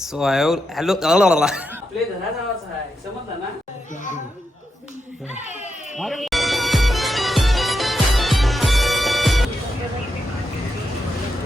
So hello आपले घराजवळच आहे समजलं ना.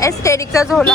एस्थेटिकचा झोला.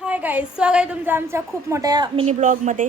हाय गाईज, स्वागत आहे तुमचं आमच्या खूप मोठ्या मिनी ब्लॉगमध्ये.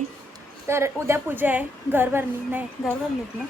तर उद्या पूजा आहे, घरभरणी नाही घरभरणीत ना,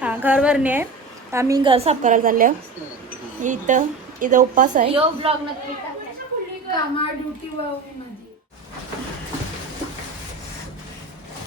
हां घरभरणी आहे. आम्ही घर साफ करायला चालले आहोत. इथं उपवास आहे.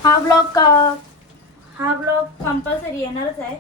हा ब्लॉग कंपल्सरी येणारच आहे,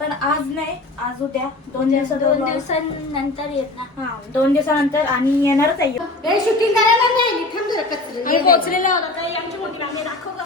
पण आज नाही, आज उद्या 2 दिवसांनंतर येत ना. हां 2 दिवसानंतर आणि येणारच आहे. शूटिंग करायला नाही थांब जरा कचरे आम्ही पोहोचलेलो आहोत. आता यांची मोठी मॅमी दाखव का,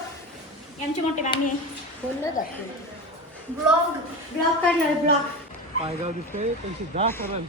यांची मोठी मॅमी आहे. बोललं दाखव ब्लॉग काढणार ब्लॉग. पायगाव दिसतोय त्यांची जा सरळ.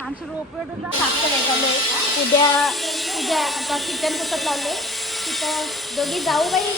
आमची रोपवे साफ करायला चालू आहे. उद्या आता किचन कसं लावले तिथं दोघी जाऊ बाई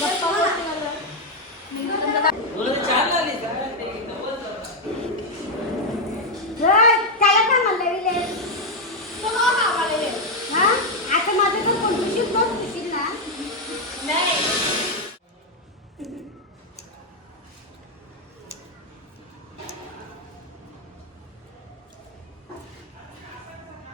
गप्पा गोष्टी करणार. त्याला काय म्हणलं विलेज हा आता माझं तर कोणतीशीच बघ दिसील ना.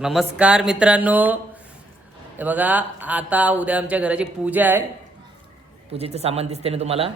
नमस्कार मित्रांनो, हे बघा आता उद्या आमच्या घराची पूजा आहे. पूजेचं सामान दिसते ना तुम्हाला.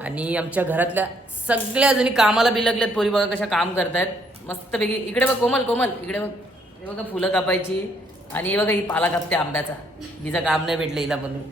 आणि आमच्या घरातल्या सगळ्या जणी कामाला बिलगल्यात. पोरी बघा कशा काम करतायत मस्तपैकी. इकडे बघ कोमल इकडे बघ. हे बघा फुलं कापायची. आणि हे बघा ही पाला कापते आंब्याचा. हिचं काम नाही भेटलं हिला म्हणून.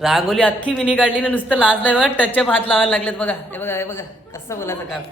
रांगोली अख्खी मिनी काढली ना, नुसतं लाजलंय बघा. टचअप हात लावायला लागलेत बघा. हे बघा कसं बोलायचं काम.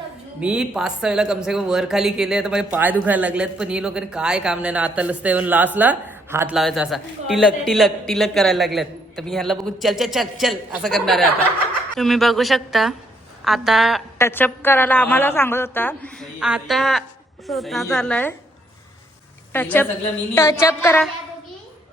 मी 5-6 वेळेला कमसे कम वर खाली केले तर माझे पाय दुखायला लागलेत. पण ही लोकांनी काय काम नाही ना, आता लसतं येऊन लास्टला हात लावायचा असा टिलक करायला लागल्यात. तर मी ह्याला बघून चल चल चल चल असं करणार आहे आता. तुम्ही बघू शकता आता टचअप करायला आम्हाला सांगत होता, आता स्वतः झालंय टचअप करा.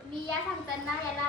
मी या सांगताना याला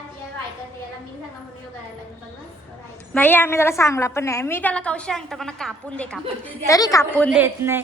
ऐकत याला मी सांगा म्हणून करायला लागलं बघ. बाई आम्ही त्याला सांगला पण नाही. मी त्याला कौशी सांगतो मला कापून दे तरी कापून देत नाही.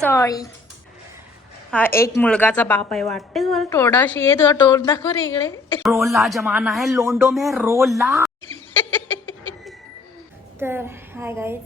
सॉरी. हा एक मुलगाचा बाप आहे वाटते. मला थोडाशी ये, तुला तोंड दाखव रे इकडे. रोला जमाना है लोंडो में रोला. तर हाय गाईज,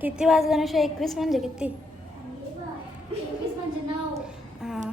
किती वाजलं ना? 21 म्हणजे किती? 21 म्हणजे 9. हां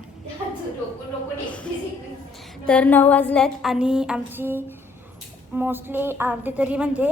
तर 9 वाजल्यात. आणि आमची मोस्टली अर्धी तरी म्हणजे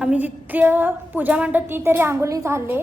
आम्ही जिथं पूजा म्हणतो ती तरी रांगोली झाले.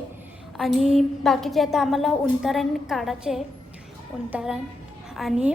आणि बाकीचे आता आम्हाला उंतारण काढायचे आहे. उंतारण आणि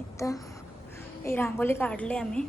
इथं ही रांगोली काढले आम्ही.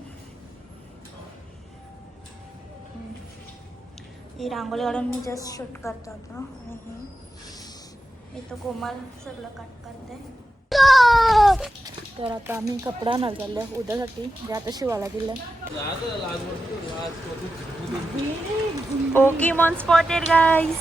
ही रांगोली काढून मी जस्ट शूट करतो आता. आणि इथं कोमल सगळं कट करते. तर आता आम्ही कपडा आणायला चाललो उद्यासाठी, जे आता शिवायला दिलं. पोकेमॉन स्पॉटेड गाईस.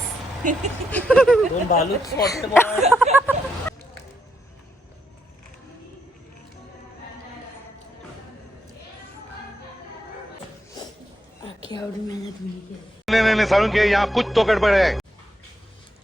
नहीं सारुण के यहाँ कुछ तो गड़बड़ है.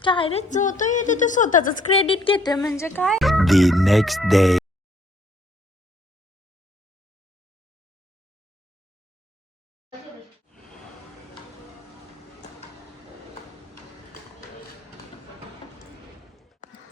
काय रे, जो तो येते तो स्वतःच क्रेडिट घेते म्हणजे काय. The next day.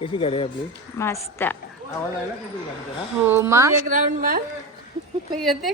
कशी गाडी आपली मस्त. आवाज आला किती गाडीचा. हो मग ग्राउंड वर येते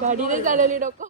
गाडीने चालवली डोकं.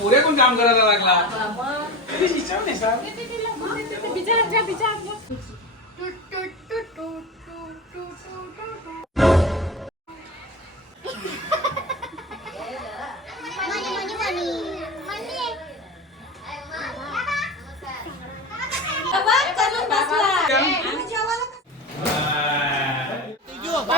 पुरे कोण काम करायला लागला.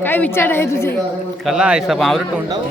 काय विचार आहे तुझे? कला आहे सब आवरे तोंडावर.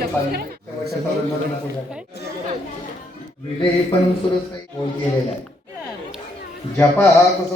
विडे पण सुरस गोल केलेला आहे जपा कसं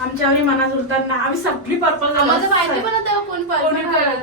आमच्यावरी मना जुळतात ना आम्ही सगळी पर्पल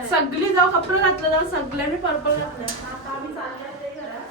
सगळी जाऊ कपडे घातलं जाऊ सगळ्यांनी पर्पल घातलं आता आम्ही चाललोय घरात.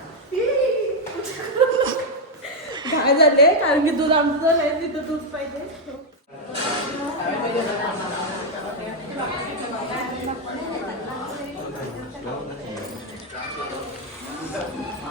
काय झाले कारण की दूध आमचं नाही तिथं दूध पाहिजे.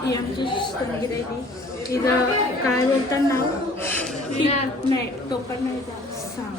ही आमची संगीत आहे ती तिथं काय बोलतात नाव नाही टोकन नाही सांग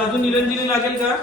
अजून निरंजनी लागेल का?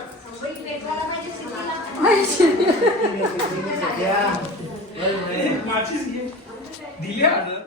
दिली ऑर्डर.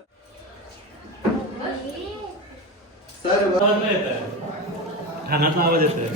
ठाण्याचा आवाज येतोय.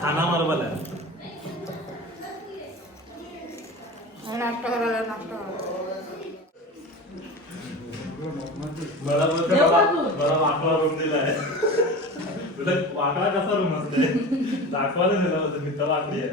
ठाणा मार्बल आहे. बरा वाकडा रूम दिलाय. तुला वाकडा कसा रूम असते दाखवायला दिला होतं मी तर वाकडी आहे.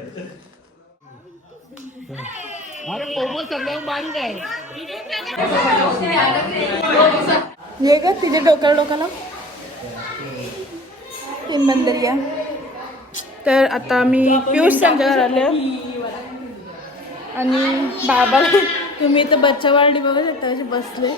ये का तिच्या डोक्याला इमंदरिया. तर आता मी पियुष त्यांच्या घर आले आणि बाबाला तुम्ही इथं बच्चा वाढली बघू शकता असे बसले.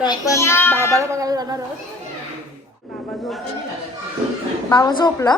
तर आपण बाबाला बघायला जाणार आहोत. बाबा झोपला.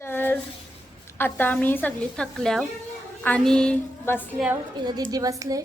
तर आता आम्ही सगळी थकल्याव आणि बसल्याव. इथं दीदी बसले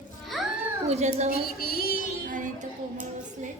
पूजेजवळ आणि इथं कोमल बसले.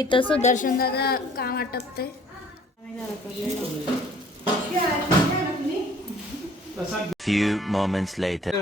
इथं सुदर्शन दादा काम आटपते. Few moments later.